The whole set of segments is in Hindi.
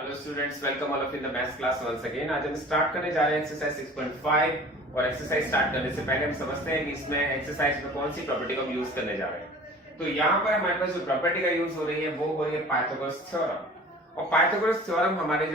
Hello students, welcome all of in the maths class once again. आज हम स्टार्ट करने जा रहे हैं एक्सरसाइज 6.5 और एक्सरसाइज स्टार्ट करने से पहले हम समझते हैं कि इसमें एक्सरसाइज में कौन सी प्रॉपर्टी को हम यूज करने जा रहे हैं। तो यहाँ पर हमारे पास जो प्रॉपर्टी का यूज हो रही है वो हो रही है पाइथागोरस थ्योरम। और पाइथागोरस थ्योरम हमारे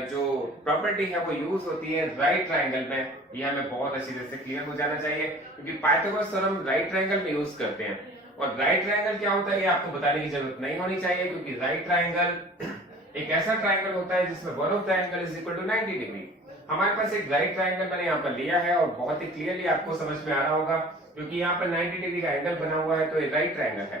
जो प्रॉपर्टी है वो यूज होती है राइट ट्राइंगल में। ये हमें बहुत अच्छी तरह से क्लियर हो जाना चाहिए क्योंकि पाइथागोरस थ्योरम राइट ट्राइंगल में यूज करते हैं। और राइट ट्राइंगल क्या होता है ये आपको बताने की जरूरत नहीं होनी चाहिए क्योंकि राइट ट्राइंगल एक ऐसा ट्राइंगल होता है जिसमें one of the angle is equal to 90 degree. हमारे पास एक राइट ट्राइंगल मैंने यहाँ पर लिया है और बहुत ही क्लियरली आपको समझ में आ रहा होगा क्योंकि यहाँ पर 90 डिग्री का एंगल बना हुआ है तो ये राइट ट्राइंगल है।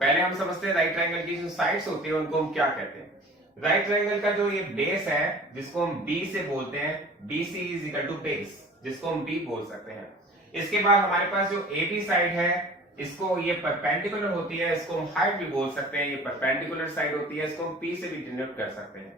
पहले हम समझते हैं राइट ट्राइंगल की जो साइड्स होती है उनको हम क्या कहते हैं। राइट ट्राइंगल का जो ये बेस है जिसको हम बी से बोलते हैं, BC is equal to base, जिसको हम बी बोल सकते हैं। इसके बाद हमारे पास जो AB साइड है इसको ये परपेंडिकुलर होती है, इसको हम हाइट भी बोल सकते हैं। ये परपेंडिकुलर साइड होती है, इसको हम P से भी डिनोट कर सकते हैं।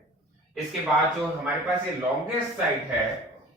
इसके बाद जो हमारे पास ये लॉन्गेस्ट साइड है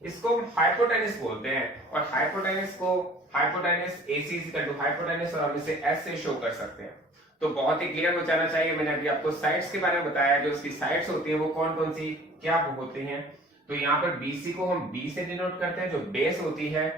इसको हम हाइपोटेनस बोलते हैं और हाइपोटेनस को hypotenuse AC is equal to hypotenuse और हम इसे S से शो कर सकते हैं। तो बहुत ही क्लियर हो जाना चाहिए। मैंने अभी आपको साइड्स के बारे में बताया, जो उसकी साइड्स होती है वो कौन कौन सी क्या होती हैं। तो यहाँ पर BC को हम B से डिनोट करते हैं जो बेस होती है,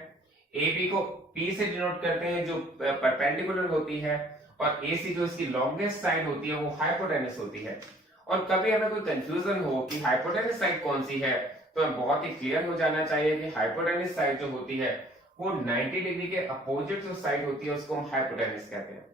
AB को P से डिनोट करते हैं जो परपेंडिकुलर होती है, और AC जो इसकी लॉन्गेस्ट साइड होती है वो हाइपोटेनस होती है। और कभी हमें कोई कंफ्यूजन हो कि हाइपोटेनस साइड कौन सी है तो हमें बहुत ही क्लियर हो जाना चाहिए कि हाइपोटेनस साइड जो होती है वो 90 डिग्री के अपोजिट जो साइड होती है उसको हम हाइपोटेनस कहते हैं।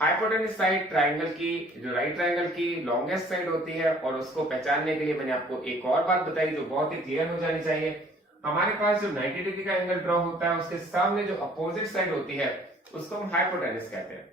हाइपोटेनस साइड ट्राइंगल की जो राइट ट्राइंगल की लॉन्गेस्ट साइड होती है और उसको पहचानने के लिए मैंने आपको एक और बात बताई जो बहुत ही क्लियर हो जानी चाहिए। हमारे पास जो 90 डिग्री का एंगल ड्रॉ होता है उसके सामने जो अपोजिट साइड होती है उसको हम हाइपोटेनस कहते हैं।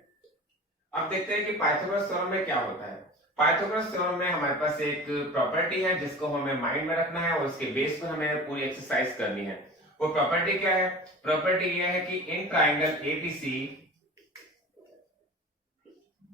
अब देखते हैं कि पाइथागोरस थ्योरम में क्या होता है। पाइथागोरस थ्योरम में हमारे पास एक प्रॉपर्टी है जिसको हमें माइंड में रखना है और उसके बेस पर हमें पूरी एक्सरसाइज करनी है। वो प्रॉपर्टी क्या है? प्रॉपर्टी ये है कि इन ट्राइंगल ABC,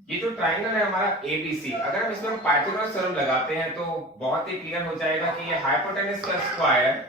ये जो ट्राइंगल है हमारा ABC, अगर हम इसमें पाइथागोरस थ्योरम लगाते हैं तो बहुत ही क्लियर हो जाएगा कि ये हाइपोटेनस का square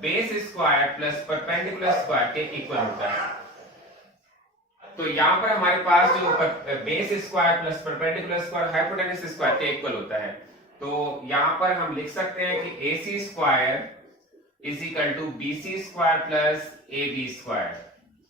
base square plus perpendicular square के इक्वल होता है। तो यहाँ पर हमारे पास जो base square plus perpendicular square hypotenuse square के इक्वल होता है। तो यहाँ पर हम लिख सकते हैं कि AC square is equal to BC square plus AB square.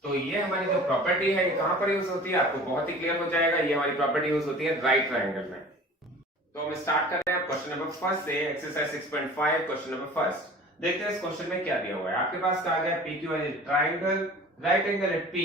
तो ये हमारी जो प्रॉपर्टी है ये कहां पर यूज होती है आपको बहुत ही क्लियर हो जाएगा। ये हमारी प्रॉपर्टी यूज होती है राइट ट्राइंगल में। तो हम स्टार्ट करते हैं क्वेश्चन नंबर फर्स्ट से, एक्सरसाइज 6.5 क्वेश्चन नंबर फर्स्ट। देखते हैं इस क्वेश्चन में क्या दिया हुआ है। आपके पास कहा गया PQ is a triangle, right angle at P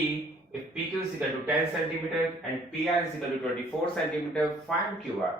if PQ is equal to 10 cm and PR is equal to 24 cm, find QR।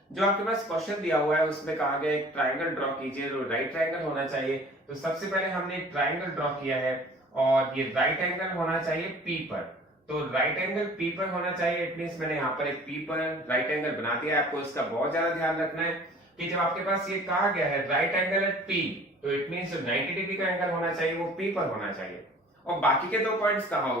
जो आपके पास क्वेश्चन दिया हुआ है उसमें कहा गया एक ट्राइंगल ड्रॉ कीजिए जो राइट ट्राइंगल होना चाहिए। तो सबसे पहले हमने एक ट्राइंगल ड्रॉ किया है और ये राइट एंगल होना चाहिए P पर। तो राइट एंगल P पर होना चाहिए, इट मींस मैंने यहाँ पर एक P पर राइट एंगल बना दिया है। आपको इसका बहुत ज्यादा ध्यान रखना है कि जब आपके पास ये कहा गया है राइट एंगल एट P तो इट मींस जो 90 डिग्री का एंगल होना चाहिए वो P पर होना चाहिए। और बाकी के दो पॉइंट्स कहाँ हो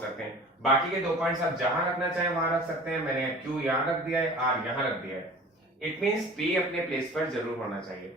सकते हैं? बाकी के दो पॉइंट्स आप जहां रखना चाहें वहां रख सकते हैं। मैंने Q यहाँ रख दिया है, R यहाँ रख दिया है। इट मींस P अपने प्लेस पर जरूर होना चाहिए।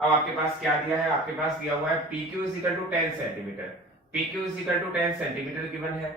अब आपके पास क्या दिया है? आपके पास दिया हुआ है PQ is equal to 10 centimetre. PQ is equal to 10 centimetre given है।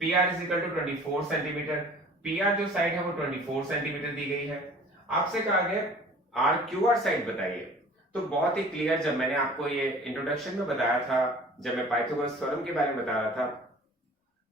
PR is equal to 24 centimetre. PR जो साइड है वो 24 सेंटीमीटर दी गई है। आपसे कहा गया RQR साइड बताइए। तो बहुत ही क्लियर, जब मैंने आपको ये इंट्रोडक्शन में बताया था, जब मैं पाइथागोरस थ्योरम के बारे में बता रहा था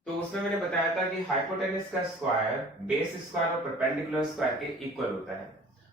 तो उसमें मैंने बताया था कि हाइपोटेनस का स्क्वायर बेस स्क्वायर और परपेंडिकुलर स्क्वायर के इक्वल होता है।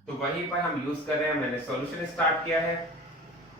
तो वहीं पर हम यूज कर रहे हैं। मैंने सॉल्यूशन स्टार्ट किया है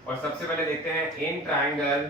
और सबसे पहले देखते हैं इन ट्राइंगल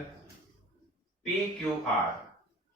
PQR।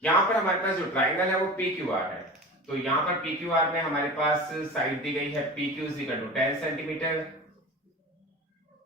यहाँ पर हमारे पास जो ट्राइंगल है वो PQR है। तो यहाँ पर PQR में हमारे पास साइड दी गई है PQ is equal to 10 centimetre,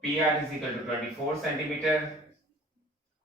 PR is equal to 24 centimetre.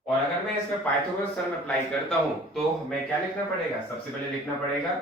और अगर मैं इसमें पाइथागोरस थ्योरम अप्लाई करता हूं तो हमें क्या लिखना पड़ेगा? सबसे पहले लिखना पड़ेगा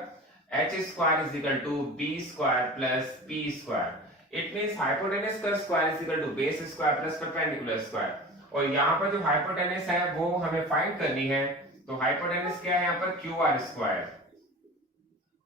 H square is equal to B square plus P square. It means hypotenuse का square is equal to base square plus perpendicular square. और यहाँ पर जो हाइपोटेनस है वो हमें फाइंड करनी है। तो हाइपोटेनस क्या है यहाँ पर? QR square.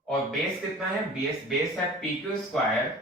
और बेस कितना है? बेस है PQ स्क्वायर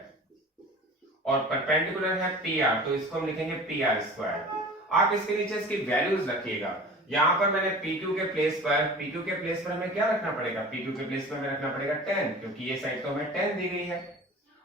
और परपेंडिकुलर है PR, तो इसको हम लिखेंगे PR स्क्वायर। आप इसके नीचे इसकी वैल्यूज रखिएगा। यहाँ पर मैंने PQ के प्लेस पर हमें क्या रखना पड़ेगा? PQ के प्लेस पर हमें रखना पड़ेगा 10, क्योंकि ये साइड तो हमें 10 दी गई है।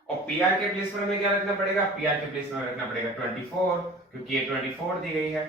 और पीआर के प्लेस पर हमें क्या रखना पड़ेगा, पीआर के प्लेस पर रखना पड़ेगा 24, क्योंकि ये 24 दी गई है।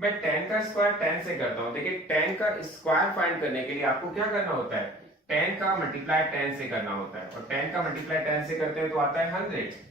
मैं 10 का स्क्वायर 10 से करता हूं। देखिए 10 का स्क्वायर फाइंड करने के लिए आपको क्या करना होता है, 10 का मल्टीप्लाई 10 से करना होता है, और 10 का मल्टीप्लाई 10 से करते हैं तो आता है 100।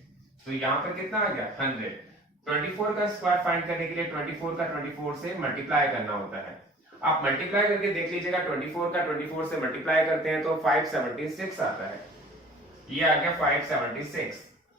तो यहाँ पर कितना आ गया 100। 24 का स्क्वायर फाइंड करने के लिए 24 का 24 से मल्टीप्लाई करना होता है। आप मल्टीप्लाई करके देख लीजिएगा, 24 का 24 से मल्टीप्लाई करते हैं तो 576 आता है। ये आ गया 576।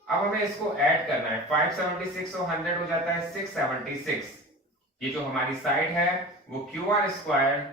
अब हमें इसको ऐड करना है, 576 और 100 हो जाता है 676। ये जो हमारी साइड है वो क्यू आर स्क्वायर,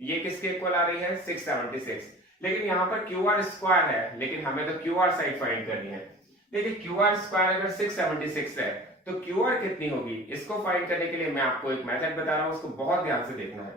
ये किसके इक्वल आ रही है 676। लेकिन यहाँ पर क्यू आर स्क्वायर है, लेकिन हमें तो क्यू आर साइड फाइंड करनी है। देखिए क्यू आर स्क्वायर अगर 676 है तो क्यू आर कितनी होगी, इसको फाइंड करने के लिए मैं आपको एक मेथड बता रहा हूं, उसको बहुत ध्यान से देखना है।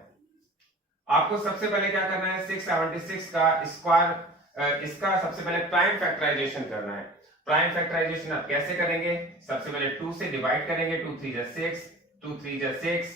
आपको सबसे पहले क्या करना है, 676 का स्क्वायर, इसका सबसे पहले प्राइम फैक्टराइजेशन करना है। प्राइम फैक्टराइजेशन आप कैसे करेंगे, सबसे पहले 2 से डिवाइड करेंगे, 2 3 6, 2 3 6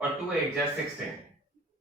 और 2 8 16।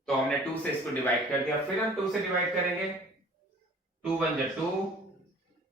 तो हमने 2 से इसको डिवाइड कर दिया, फिर हम 2 से डिवाइड करेंगे, 2 1 2,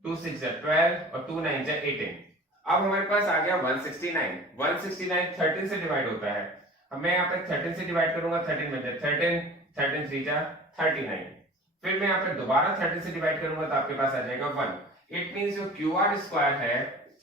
2 6 12 और 2 9 18। अब हमारे पास आ गया 169। 169 13 से डिवाइड होता है। अब मैं यहाँ पे 13 से डिवाइड करूंगा, 13 में 13, 13 3 39। फिर मैं यहाँ पे दोबारा 13 से डिवाइड करूंगा तो आपके पास आ जाएगा 1। इट मींस जो क्यू आर स्क्वायर है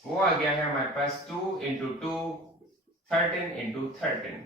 वो आ गया है हमारे पास 2 इंटू 2, 13 इंटू 13।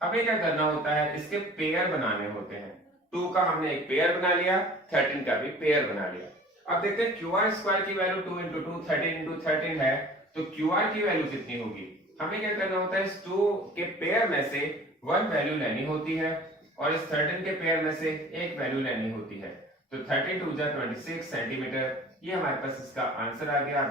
हमें क्या करना होता है, इसके पेयर बनाने होते हैं। 2 का हमने एक पेयर बना लिया, 13 का भी पेयर बना लिया। अब देखते हैं क्यू आर स्क्वायर की वैल्यू 2 इंटू 2, 13 इंटू 13 है, तो क्यू आर की वैल्यू कितनी होगी। हमें क्या करना होता है, इस 2 के पेयर में से 1 वैल्यू लेनी होती है और इस 13 के पेयर में से एक वैल्यू लेनी होती है। तो 32 26 सेंटीमीटर, ये हमारे पास इसका आंसर आ गया। आप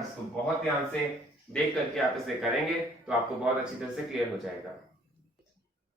इसको बहुत ध्यान से देख करके आप इसे करेंगे तो आपको बहुत अच्छी तरह से क्लियर हो जाएगा।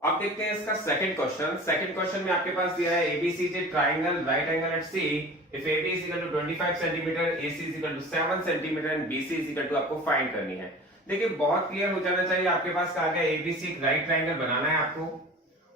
अब देखते हैं इसका सेकंड क्वेश्चन। सेकंड क्वेश्चन में आपके पास दिया है ABCD triangle right angle at C if AB is equal to 25 centimetre, AC is equal to 7 centimetre and BC is equal to आपको फाइंड करनी है। देखिए बहुत क्लियर हो जाना चाहिए, आपके पास कहा गया ABC एक राइट ट्रायंगल बनाना है आपको।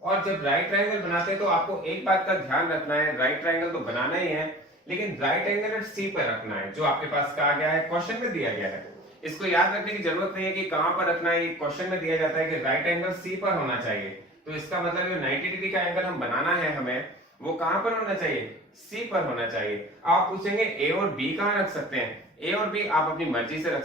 और जब राइट ट्रायंगल बनाते हैं तो आपको एक बात का ध्यान रखना है, राइट ट्रायंगल तो बनाना ही है लेकिन राइट एंगल एट C पर रखना है, जो आपके पास कहा गया है, क्वेश्चन में दिया गया है। इसको याद रखने की जरूरत नहीं है कि कहां पर रखना है, क्वेश्चन में दिया जाता है कि राइट एंगल C पर होना चाहिए। तो इसका मतलब जो 90 डिग्री का एंगल हम बनाना है हमें, वो कहां पर होना चाहिए, C पर होना चाहिए। आप पूछेंगे A और B कहां रख सकते हैं, A और B आप अपनी मर्जी से रख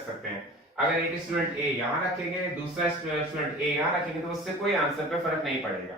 सकते हैं। अगर एक स्टूडेंट A यहां रखेंगे, दूसरा स्टूडेंट A यहां रखेंगे तो उससे कोई आंसर पे फर्क नहीं पड़ेगा।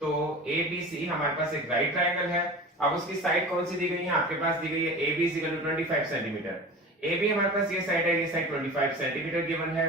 तो ABC हमारे पास एक राइट ट्रायंगल है। अब उसकी साइड कौन सी दी गई है, आपके पास दी गई है AB = 25 सेंटीमीटर। AB हमारे पास ये साइड है, ये साइड 25 सेंटीमीटर गिवन है।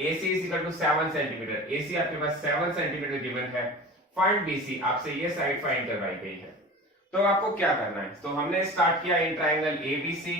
AC = 7 सेंटीमीटर, AC आपके पास 7 सेंटीमीटर गिवन है। फाइंड BC, आपसे ये साइड फाइंड करवाई गई है। तो आपको क्या करना है, तो हमने स्टार्ट किया इन ट्रायंगल ABC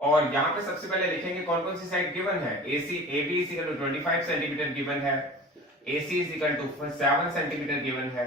और यहां पे सबसे पहले लिखेंगे कौन कौन सी साइड गिवन है। AB = 25 सेंटीमीटर गिवन है, AC = 7 सेंटीमीटर गिवन है।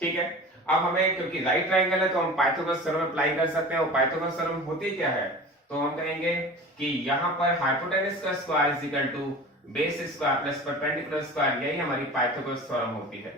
ठीक है, अब हमें क्योंकि राइट ट्रायंगल है तो हम पाइथागोरस थ्योरम अप्लाई कर सकते हैं। और पाइथागोरस थ्योरम होती क्या है, तो हम कहेंगे कि यहाँ पर हाइपोटेनस का square = base square plus perpendicular square, यही हमारी पाइथागोरस थ्योरम होती है।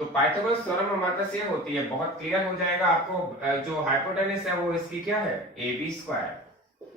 तो पाइथागोरस थ्योरम हमारे पास ये होती है, बहुत क्लियर हो जाएगा आपको। जो हाइपोटेनस है वो इसकी क्या है, AB स्क्वायर।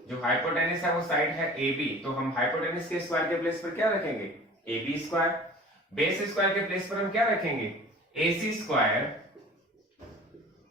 जो हाइपोटेनस है वो साइड है AB, तो हम हाइपोटेनस के स्क्वायर के प्लेस पर क्या रखेंगे, AB स्क्वायर। बेस स्क्वायर के प्लेस पर हम क्या रखेंगे, AC स्क्वायर।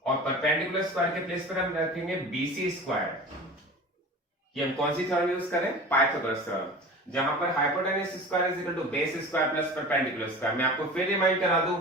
और परपेंडिकुलर स्क्वायर के प्लेस पर हम रखेंगे BC स्क्वायर। ये हम कौन सी थ्योरम यूज करें, पाइथागोरस थ्योरम, जहां पर hypotenuse square = base square plus perpendicular square. मैं आपको फिर रिमाइंड करा दूं,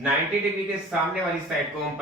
90 डिग्री के सामने वाली साइड को हम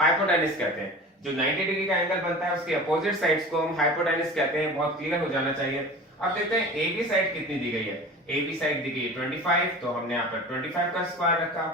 हाइपोटेनस कहते हैं। जो 90 डिग्री का एंगल बनता है उसके अपोजिट साइड्स को हम हाइपोटेनस कहते हैं। बहुत क्लियर हो जाना चाहिए। अब देखते हैं AB साइड कितनी दी गई है। AB साइड दी गई है 25, तो हमने यहाँ पर 25 का स्क्वायर रखा।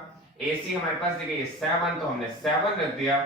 AC हमारे पास दी गई है 7, तो हमने 7 रख दिया।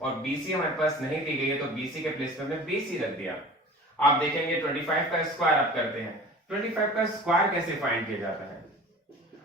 और BC हमारे पास नहीं दी गई है तो BC के प्लेस पर हमने BC रख दिया। आप देखेंगे 25 का स्क्वायर आप करते हैं, 25 का स्क्वायर कैसे फाइंड किया जाता है,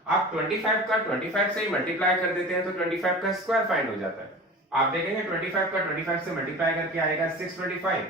आप 25 का 25 से ही मल्टीप्लाई कर देते हैं तो 25 का स्क्वायर फाइंड हो जाता है। आप देखेंगे 25 का 25 से मल्टीप्लाई करके आएगा 625,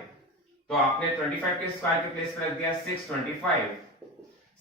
तो आपने 25 के स्क्वायर के प्लेस पर रख दिया 625।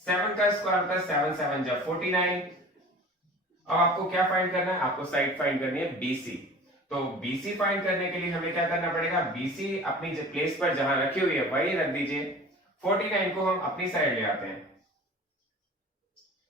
7 का स्क्वायर होता है 7 7 49। अब आपको क्या फाइंड करना है, आपको साइड फाइंड करनी है BC। तो BC फाइंड करने के लिए हमें क्या करना पड़ेगा, BC अपनी प्लेस पर जहां रखी हुई है वही रख दीजिए। 49 को हम अपनी साइड ले आते हैं,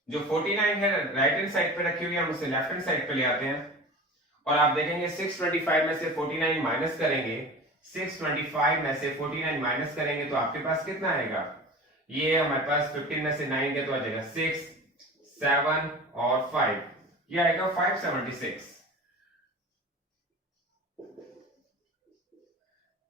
जो 49 है राइट हैंड साइड पे रखी हुई है हम उसे लेफ्ट हैंड साइड पे ले आते हैं, और आप देखेंगे 625 में से 49 माइनस करेंगे, 625 में से 49 माइनस करेंगे तो आपके पास कितना आएगा, ये हमारे पास 15 में से 9 के तो आ जाएगा 6, 7 और 5, ये आएगा 576।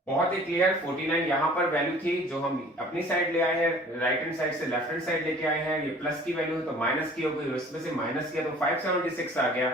बहुत ही क्लियर, 49 यहां पर वैल्यू थी जो हम अपनी साइड ले आए हैं, राइट हैंड साइड से लेफ्ट हैंड साइड लेके आए हैं, ये प्लस की वैल्यू है तो माइनस की हो गई, उसमें से माइनस किया तो 576 आ गया।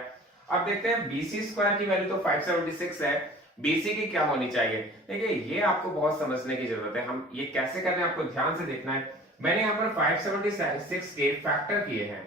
अब देखते हैं BC स्क्वायर की वैल्यू तो 576 है, BC की क्या होनी चाहिए। देखिए ये आपको बहुत समझने की जरूरत है, हम ये कैसे कर रहे हैं आपको ध्यान से देखना है। मैंने यहाँ पर 576 के फैक्टर किए हैं,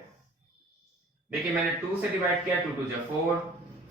देखिए मैंने 2 से डिवाइड किया, 2 2 जा 4,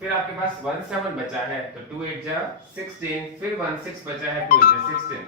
फिर आपके पास 17 बचा है तो 2 8 जा 16, फिर 16 बचा है 2 8 जा 16,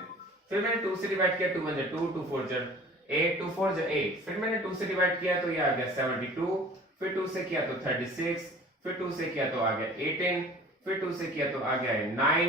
फिर मैंने 2 से डिवाइड किया, 2 1 जा 2, 2 4 जा 8, 2 4 जा 8, फिर मैंने 2 से डिवाइड किया तो ये आ गया 72, फिर 2 से किया तो 36, फिर 2 से किया तो आ गया 18, फिर 2 से किया तो आ गया है 9,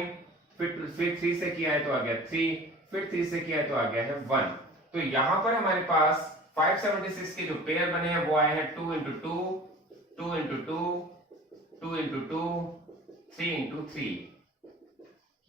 फिर 3 से किया है तो आ गया 3, फिर 3 से किया है तो आ गया है 1। तो यहां पर हमारे पास 576 के जो पेयर बने हैं वो आए हैं 2 into 2, 2 into 2, 2 into 2, 3 into 3,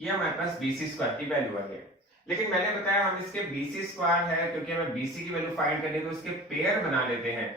ये हमारे पास BC स्क्वायर की वैल्यू आ गई। लेकिन मैंने बताया हम इसके BC स्क्वायर है क्योंकि हमें BC की वैल्यू फाइंड करनी है तो उसके पेयर बना लेते हैं,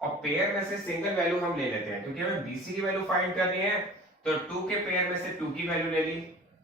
और पेयर में से सिंगल वैल्यू हम ले लेते हैं, क्योंकि हमें BC की वैल्यू फाइंड करनी है तो 2 के पेयर में से 2 की वैल्यू ले ली,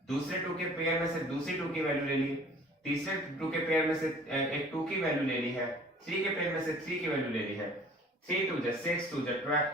दूसरे 2 के पेयर में से दूसरी 2 की वैल्यू ले ली, तीसरे 2 के पेयर में से एक 2 की वैल्यू ले ली है, 3 के पेयर में से 3 की वैल्यू ले ली है, 3 2 जा 6, 2 जा 12,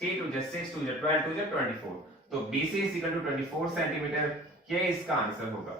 3 2 जा 6, 2 जा 12, 2 जा 24, तो BC is equal to 24 centimetre, ये इसका आंसर होगा।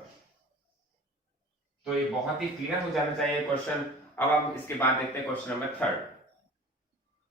तो ये बहुत ही क्लियर हो जाना चाहिए क्वेश्चन। अब हम इसके बाद देखते हैं क्वेश्चन नंबर 3।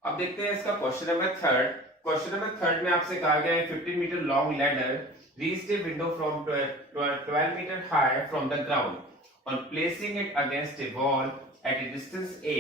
अब देखते हैं इसका क्वेश्चन नंबर 3। क्वेश्चन नंबर 3 में आपसे कहा गया है 15 metre long ladder reached a window from 12 meter high from the ground. On placing it against a wall at a distance A,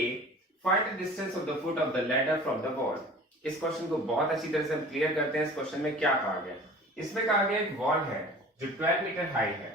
find the distance of the foot of the ladder from the wall. इस क्वेश्चन को बहुत अच्छी तरह से हम क्लियर करते हैं। इस क्वेश्चन में क्या कहा गया, इसमें कहा गया एक वॉल है जो 12 मीटर हाई है,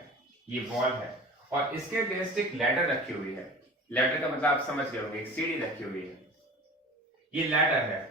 ये वॉल है और इसके अगेंस्ट एक लैडर रखी हुई है। लैडर का मतलब आप समझ गए होंगे, एक सीढ़ी रखी हुई है, ये लैडर है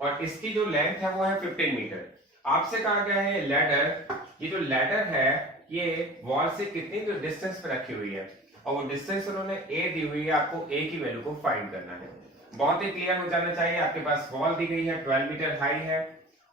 और इसकी जो लेंथ है वो है 15 मीटर। आपसे कहा गया है लैडर, ये जो लैडर है ये वॉल से कितनी डिस्टेंस पे रखी हुई है और वो डिस्टेंस उन्होंने a दी हुई है, आपको a की वैल्यू को फाइंड करना है। बहुत ही क्लियर हो जाना चाहिए। आपके पास वॉल दी गई है 12 मीटर हाई है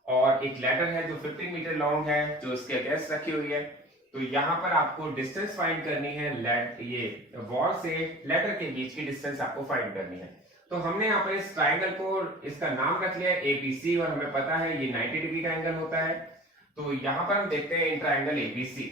और एक लैडर है जो 15 मीटर लॉन्ग है जो इसके अगेंस्ट रखी हुई है। तो यहाँ पर आपको डिस्टेंस फाइंड करनी है, ये वॉल से लैडर के बीच की डिस्टेंस आपको फाइंड करनी है। तो हमने यहाँ पर इस ट्राइंगल को इसका नाम रख लिया है एबीसी और हमें पता है ये 90 डिग्री का एंगल होता है। तो यहाँ पर हम देखते हैं in triangle ABC.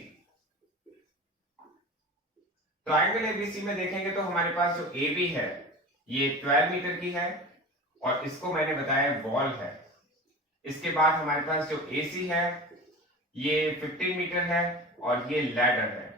Triangle ABC में देखेंगे तो हमारे पास जो AB है ये 12 मीटर की है और इसको मैंने बताया वॉल है। इसके बाद हमारे पास जो AC है ये 15 मीटर है और ये लैडर है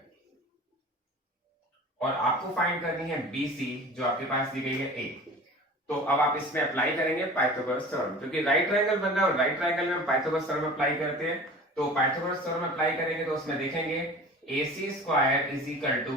और आपको फाइंड करनी है BC जो आपके पास दी गई है A। तो अब आप इसमें अप्लाई करेंगे पाइथागोरस थ्योरम, क्योंकि राइट ट्रायंगल बन रहा है और राइट ट्रायंगल में हम पाइथागोरस थ्योरम अप्लाई करते हैं। तो पाइथागोरस थ्योरम अप्लाई करेंगे तो उसमें देखेंगे AC square is equal to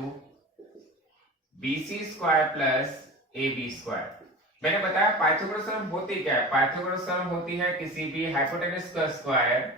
BC square plus AB square. मैंने बताया पाइथागोरस थ्योरम होती क्या है, पाइथागोरस थ्योरम होती है किसी भी हाइपोटेनस का स्क्वायर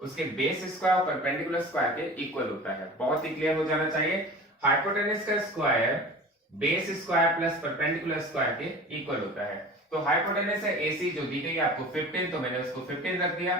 उसके बेस स्क्वायर और परपेंडिकुलर स्क्वायर के इक्वल होता है। बहुत ही क्लियर हो जाना चाहिए। हाइपोटेनस का square base square plus perpendicular square के इक्वल होता है। तो हाइपोटेनस है AC जो दी गई आपको 15, तो मैंने उसको 15 रख दिया,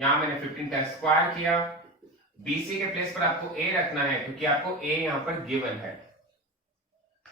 यहां मैंने 15 का स्क्वायर किया। BC के प्लेस पर आपको A रखना है क्योंकि आपको A यहां पर गिवन है।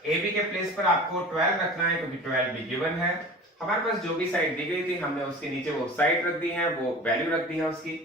AB के प्लेस पर आपको 12 रखना है क्योंकि 12 भी गिवन है। हमारे पास जो भी साइड दी गई थी हमने उसके नीचे वो साइड रख दी है, वो वैल्यू रख दी है उसकी।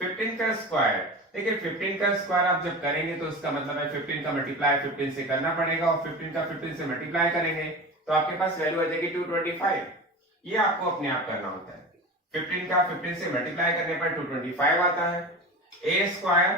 15 का स्क्वायर, देखिए 15 का स्क्वायर आप जब करेंगे तो इसका मतलब है 15 का मल्टीप्लाई 15 से करना पड़ेगा और 15 का 15 से मल्टीप्लाई करेंगे तो आपके पास वैल्यू आ जाएगी 225। ये आपको अपने आप करना होता है। 15 का 15 से मल्टीप्लाई करने पर 225 आता है। A स्क्वायर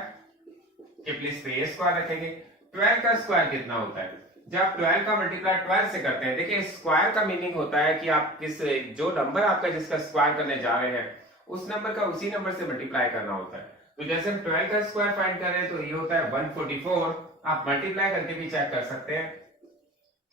के प्लेस पे A स्क्वायर रखेंगे। 12 का स्क्वायर कितना होता है, जब 12 का मल्टीप्लाई 12 से करते हैं, देखिए स्क्वायर का मीनिंग होता है कि आप किस जो नंबर आपका जिसका स्क्वायर करने जा रहे हैं उस नंबर का उसी नंबर से मल्टीप्लाई करना होता है। तो जैसे हम 12 का स्क्वायर फाइंड कर रहे हैं तो ये होता है 144, आप मल्टीप्लाई करके भी चेक कर सकते हैं।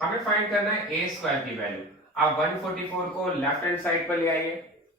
हमें फाइंड करना है ए स्क्वायर की वैल्यू। आप 144 को लेफ्ट हैंड साइड पर ले आइए,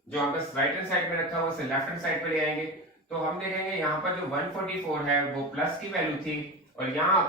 जो आपका राइट हैंड साइड में रखा हुआ उसे लेफ्ट हैंड साइड पर ले आएंगे, तो हम देखेंगे यहाँ पर जो 144 है वो प्लस की वैल्यू थी और यहाँ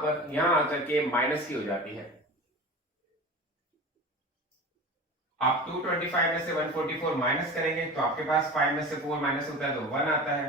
आकर के माइनस की हो जाती है। आप 225 में से 144 माइनस करेंगे तो आपके पास 5 में से 4 माइनस होता है तो 1 आता है,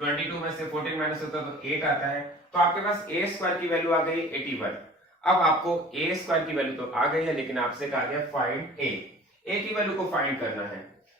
22 में से 14 माइनस होता है तो 8 आता है, तो आपके पास ए स्क्वायर की वैल्यू आ गई 81। अब आपको ए स्क्वायर की वैल्यू तो आ गई है, लेकिन आपसे कहा गया फाइंड ए की वैल्यू को फाइंड करना है।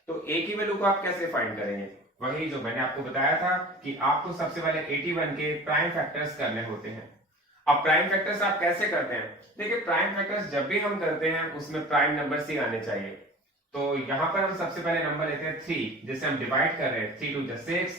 तो ए की वैल्यू को आप कैसे फाइंड करेंगे? वही जो मैंने आपको बताया था कि आपको सबसे पहले 81 के प्राइम फैक्टर्स करने होते हैं। अब प्राइम फैक्टर्स आप कैसे करते हैं? देखिए, प्राइम फैक्टर्स जब भी हम करते हैं उसमें प्राइम नंबर्स ही आने चाहिए। तो यहाँ पर हम सबसे पहले नंबर लेते हैं 3, जिसे हम डिवाइड कर रहे हैं, 3 2 6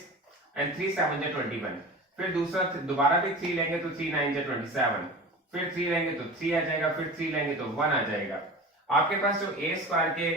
एंड 3 7 21। फिर दूसरा दोबारा भी 3 लेंगे तो 3 9 27, फिर 3 लेंगे तो 3 आ जाएगा, फिर 3 लेंगे तो 1 आ जाएगा। आपके पास जो ए स्क्वायर के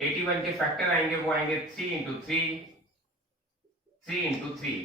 81 के फैक्टर आएंगे वो आएंगे 3 इंटू 3, 3 इंटू 3।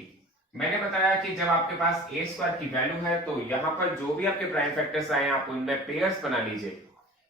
मैंने बताया कि जब आपके पास ए स्क्वायर की वैल्यू है तो यहाँ पर जो भी आपके प्राइम फैक्टर्स आए आप उनमें पेयर्स बना लीजिए,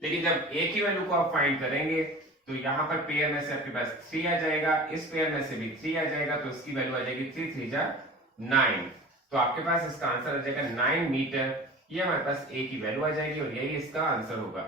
लेकिन जब ए की वैल्यू को आप फाइंड करेंगे तो यहाँ पर पेयर में से आपके पास 3 आ जाएगा, इस पेयर में से भी 3 आ जाएगा, तो इसकी वैल्यू आ जाएगी 3 3 जा 9। तो आपके पास इसका आंसर आ जाएगा 9 मीटर। ये हमारे पास ए की वैल्यू आ जाएगी और यही इसका आंसर होगा।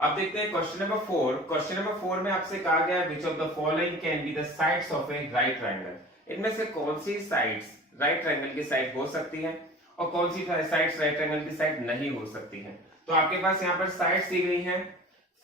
अब देखते हैं क्वेश्चन नंबर 4। क्वेश्चन नंबर 4 में आपसे कहा गया है which of the following can be the sides of A right triangle. इनमें से कौन सी साइड्स राइट ट्रायंगल की साइड हो सकती है और कौन सी साइड्स राइट ट्रायंगल की साइड नहीं हो सकती है। तो आपके पास यहाँ पर साइड्स दी गई हैं,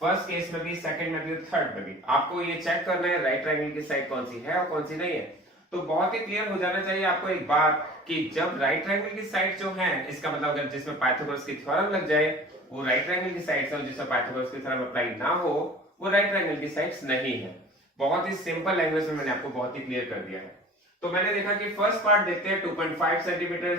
फर्स्ट केस में भी, सेकंड में भी और थर्ड में भी। आपको ये चेक करना है राइट ट्रायंगल की साइड कौन सी है और कौन सी नहीं है। तो बहुत ही क्लियर हो जाना चाहिए आपको एक बात कि जब राइट ट्रायंगल की साइड जो है, इसका मतलब अगर जिसमें पाइथागोरस की थ्योरम लग जाए वो राइट ट्रायंगल की साइड्स है, जिसमें पाइथागोरस की थ्योरम अप्लाई ना हो वो राइट ट्रायंगल की साइड्स नहीं है। बहुत ही सिंपल लैंग्वेज में मैंने आपको बहुत ही क्लियर कर दिया है। तो मैंने देखा कि फर्स्ट पार्ट देखते हैं 2.5 सेंटीमीटर,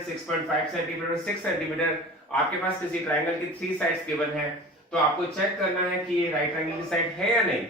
6.5 सेंटीमीटर, 6 सेंटीमीटर। आपके पास किसी ट्रायंगल की 3 साइड्स गिवन है, तो आपको चेक करना है कि ये राइट ट्रायंगल की साइड है या नहीं।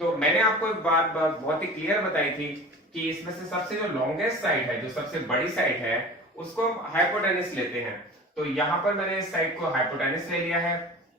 तो मैंने आपको एक बात बहुत ही क्लियर बताई थी कि इसमें से सबसे जो लॉन्गेस्ट साइड है, जो सबसे बड़ी साइड है, उसको हम हाइपोटेनस लेते हैं। तो यहाँ पर मैंने इस साइड को हाइपोटेनस ले लिया है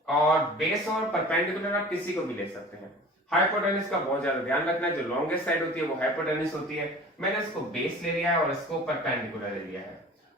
और बेस और परपेंडिकुलर आप किसी को भी ले सकते हैं। हाइपोटेनस का बहुत ज्यादा ध्यान रखना है, जो लॉन्गेस्ट साइड होती है वो हाइपोटेनस होती है। मैंने इसको बेस ले लिया है और इसको परपेंडिकुलर ले लिया है।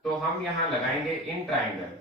तो हम यहाँ लगाएंगे इन ट्राइंगल।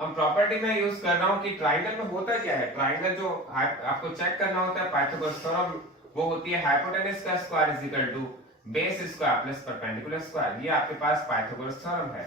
हम प्रॉपर्टी में यूज कर रहा हूं कि ट्राइंगल में होता क्या है। ट्राइंगल जो आपको चेक करना होता है पाइथागोरस थ्योरम, वो होती है हाइपोटेनस का square is equal to base square plus perpendicular square. ये आपके पास पाइथागोरस थ्योरम है,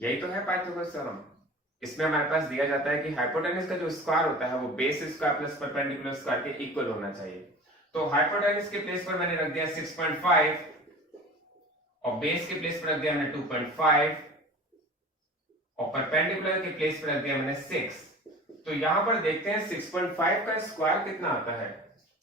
यही तो है पाइथागोरस थ्योरम। इसमें हमारे पास दिया जाता है कि हाइपोटेनस का जो स्क्वायर होता है वो base square plus perpendicular square के इक्वल होना चाहिए। तो हाइपोटेनस के प्लेस पर मैंने रख दिया 6.5 और बेस के प्लेस पर रख दिया मैंने 2.5 और परपेंडिकुलर के प्लेस पर रख दिया मैंने 6। तो यहां पर देखते हैं 6.5 का स्क्वायर कितना आता है।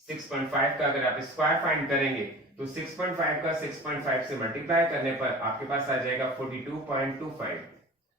6.5 का अगर आप स्क्वायर फाइंड करेंगे तो 6.5 का 6.5 से मल्टीप्लाई करने पर आपके पास आ जाएगा 42.25।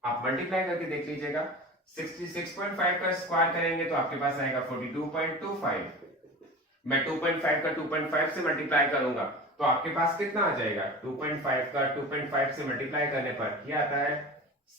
आप मल्टीप्लाई करके देख लीजिएगा। 66.5 का स्क्वायर करेंगे तो आपके पास आएगा 42.25। मैं 2.5 का 2.5 से मल्टीप्लाई करूंगा तो आपके पास कितना आ जाएगा। 2.5 का 2.5 से मल्टीप्लाई करने पर यह आता है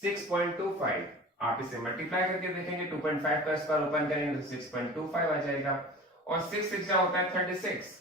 6.25। आप इसे मल्टीप्लाई करके देखेंगे, 2.5 का स्क्वायर ओपन करेंगे तो 6.25 आ जाएगा और 6 6 होता है 36।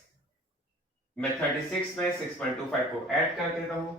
मैं 36 में 6.25 को ऐड कर देता हूं।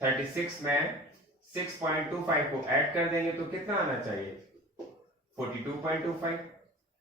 36 में 6.25 को ऐड कर देंगे तो कितना आना चाहिए 42.25।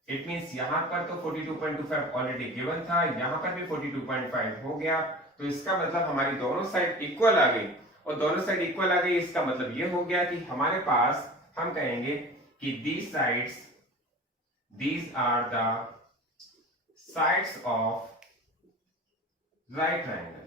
इट मींस यहां पर तो 42.25 ऑलरेडी गिवन था, यहां पर भी 42.5 हो गया। तो इसका मतलब हमारी दोनों साइड इक्वल आ गई और दोनों साइड इक्वल आ गई, इसका मतलब ये हो गया कि हमारे पास हम कहेंगे कि these are the sides of right triangle।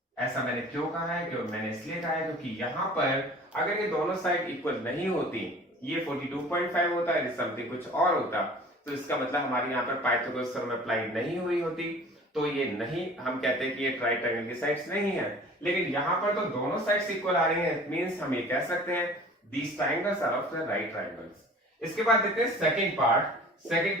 ऐसा मैंने क्यों कहा है, क्यों मैंने इसलिए कहा है क्योंकि यहां पर अगर ये दोनों साइड इक्वल नहीं होती, ये 42.5 होता है, समथिंग कुछ और होता, तो इसका मतलब हमारी यहाँ पर पाइथागोरस थ्योरम अप्लाई नहीं हुई होती। तो ये नहीं, हम कहते हैं कि ये राइट ट्रायंगल की साइड्स नहीं है। लेकिन यहाँ पर तो दोनों साइड्स इक्वल आ रही हैं, इट मींस हम ये कह सकते हैं these triangles are of the right triangles। इसके बाद देखते हैं सेकंड पार्ट सेकंड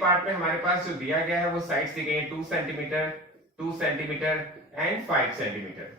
पार्ट में हमारे पास जो दिया गया है वो साइड्स दी गई है 2 सेंटीमीटर, 2 सेंटीमीटर एंड 5 सेंटीमीटर।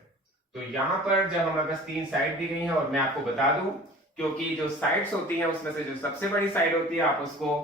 तो यहाँ पर जब हमारे पास 3 साइड दी गई है, और मैं आपको बता दूं क्योंकि जो साइड्स होती हैं उसमें से जो सबसे बड़ी साइड होती है आप उसको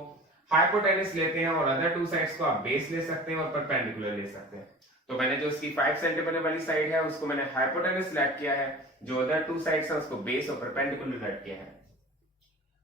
हाइपोटेनस लेते हैं और अदर 2 साइड्स को आप बेस ले सकते हैं और परपेंडिकुलर ले सकते हैं। तो मैंने जो उसकी 5 सेंटीमीटर वाली साइड है उसको मैंने हाइपोटेनस लेट किया है, जो अदर 2 साइड्स है उसको बेस और परपेंडिकुलर लेट किया है।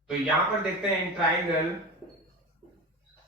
तो यहां पर देखते हैं इन ट्राइंगल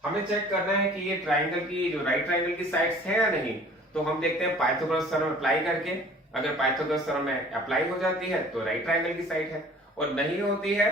हमें चेक करना है कि ये ट्राइंगल की जो राइट ट्राइंगल की साइड्स है या नहीं। तो हम देखते हैं पाइथागोरस थ्योरम अप्लाई करके, अगर पाइथागोरस थ्योरम में अप्लाई हो जाती है तो राइट ट्राइंगल की साइड है, और नहीं होती है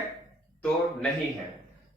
तो नहीं है।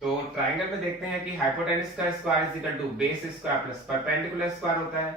तो ट्राइंगल में देखते हैं कि हाइपोटेनस का square is equal to base square plus perpendicular square होता है।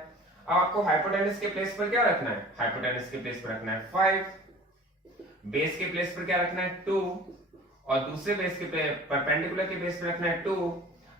अब आपको हाइपोटेनस के प्लेस पर क्या रखना है, हाइपोटेनस के प्लेस पर रखना है 5, बेस के प्लेस पर क्या रखना है 2, और दूसरे बेस के परपेंडिकुलर के बेस पर रखना है 2।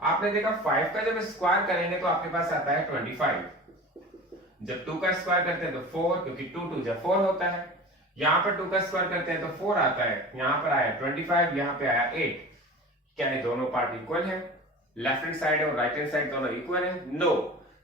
आपने देखा 5 का जब स्क्वायर करेंगे तो आपके पास आता है 25, जब 2 का स्क्वायर करते हैं तो 4, क्योंकि 2 2 जब 4 होता है। यहां पर 2 का स्क्वायर करते हैं तो 4 आता है, यहां पर आया 25, यहां पे आया 8। क्या ये दोनों पार्ट इक्वल है, लेफ्ट हैंड साइड और राइट हैंड साइड दोनों इक्वल है? नो,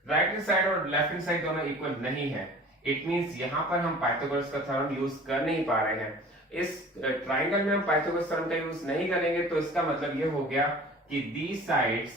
राइट हैंड साइड और लेफ्ट हैंड साइड दोनों इक्वल नहीं है। इट मींस यहां पर हम पाइथागोरस का थ्योरम यूज कर नहीं पा रहे हैं। इस ट्राइंगल में हम पाइथागोरस थ्योरम का यूज नहीं करेंगे, तो इसका मतलब ये हो गया कि these sides,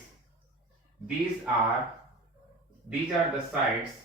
these are the sides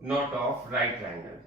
not of right triangle।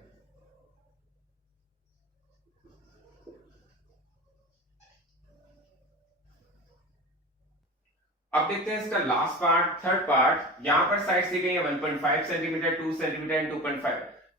अब देखते हैं इसका लास्ट पार्ट, थर्ड पार्ट। यहां पर साइड्स दी गई है 1.5 सेंटीमीटर, 2 सेंटीमीटर एंड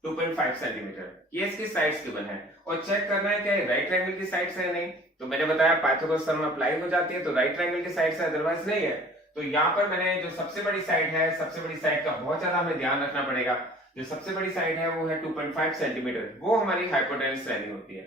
2.5 सेंटीमीटर। ये इसकी साइड्स गिवन है, और चेक करना है क्या राइट ट्रायंगल की साइड्स है नहीं। तो मैंने बताया पाइथागोरस थ्योरम अप्लाई हो जाती है तो राइट ट्रायंगल की साइड्स है, अदरवाइज नहीं है। तो यहाँ पर मैंने जो सबसे बड़ी साइड है, सबसे बड़ी साइड का बहुत ज्यादा हमें ध्यान रखना पड़ेगा। जो सबसे बड़ी साइड है वो है 2.5 सेंटीमीटर, वो हमारी हाइपोटेनस रहनी होती है।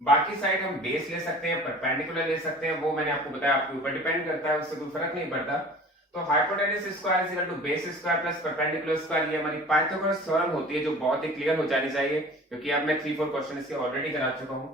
बाकी साइड हम बेस ले सकते हैं, परपेंडिकुलर ले सकते हैं, वो मैंने आपको बताया आपके ऊपर डिपेंड करता है, उससे कोई फर्क नहीं पड़ता। तो hypotenuse square is equal to base square plus perpendicular square, ये हमारी पाइथागोरस थ्योरम होती है, जो बहुत ही क्लियर हो जानी चाहिए, क्योंकि अब मैं 3-4 क्वेश्चन इसके ऑलरेडी करा चुका हूं।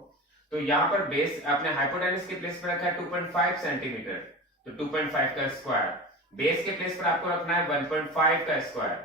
तो यहाँ पर बेस अपने हाइपोटेनस के प्लेस पर रखा है 2.5 सेंटीमीटर, तो 2.5 का स्क्वायर। बेस के प्लेस पर आपको रखना है 1.5 का स्क्वायर,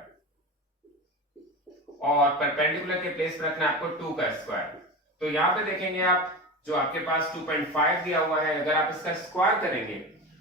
और परपेंडिकुलर के प्लेस पर रखना है आपको 2 का स्क्वायर। तो यहाँ पे देखेंगे आप, जो आपके पास 2.5 दिया हुआ है, अगर आप इसका स्क्वायर करेंगे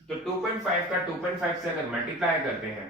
तो 2.5 का 2.5 से अगर मल्टीप्लाई करते हैं,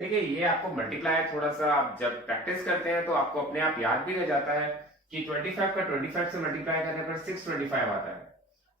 देखिए ये आपको मल्टीप्लाई थोड़ा सा आप जब प्रैक्टिस करते हैं तो आपको अपने आप याद भी रह जाता है कि 25 का 25 से मल्टीप्लाई करने पर 625 आता है,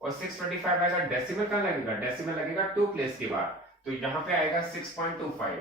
और 625 आएगा डेसिमल का लगेगा, डेसिमल लगेगा 2 प्लेस के बाद, तो यहाँ पे आएगा 6.25।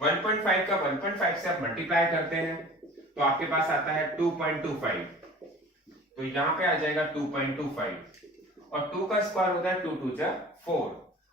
1.5 का 1.5 से आप मल्टीप्लाई करते हैं तो आपके पास आता है 2.25, तो यहाँ पे आ जाएगा 2.25, और 2 का स्क्वायर होता है 2 2 जा 4।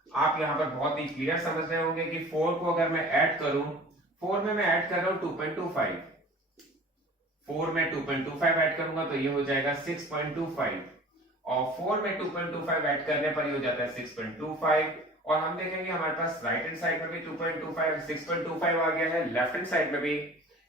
आप यहाँ पर बहुत ही क्लियर समझ रहे होंगे कि 4 को अगर मैं ऐड करूं, 4 में मैं ऐड कर रहा हूं 2.25, 4 में 2.25 ऐड करूंगा तो ये हो जाएगा 6.25, और 4 में 2.25 ऐड करने पर ये हो जाता है 6.25। और हम देखेंगे हमारे पास राइट हैंड साइड में भी 2.25 6.25 आ गया है, लेफ्ट हैंड साइड में भी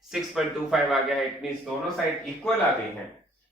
6.25 आ गया है। इट मींस दोनों साइड इक्वल आ गई हैं।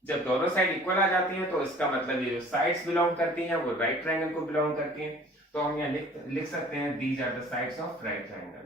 जब दोनों साइड इक्वल आ जाती हैं तो इसका मतलब ये जो साइड्स बिलोंग करती हैं वो राइट ट्रायंगल को बिलोंग करती हैं। तो हम यहाँ लिख सकते हैं these are the sides of right triangle.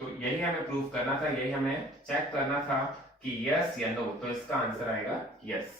तो यही हमें प्रूव करना था, यही हमें चेक करना था कि यस या नो, तो इसका आंसर आएगा yes.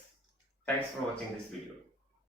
Thanks for watching this video.